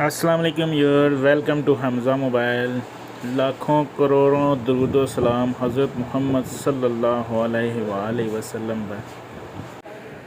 अस्सलाम वालेकुम यार, वेलकम टू हमज़ा मोबाइल। लाखों करोड़ों दुरूद व सलाम हज़रत मोहम्मद सल्लल्लाहु अलैहि वसल्लम पर।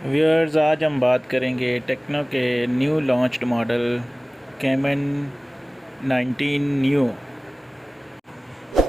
व्यूअर्स, आज हम बात करेंगे टेक्नो के new launched model caiman 19 new.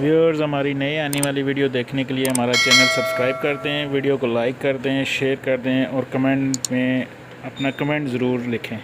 Viewers, हमारी नई आने वाली वीडियो देखने के लिए हमारा चैनल सब्सक्राइब कर दें, वीडियो को लाइक कर दें, शेयर कर दें और कमेंट में अपना कमेंट ज़रूर लिखें।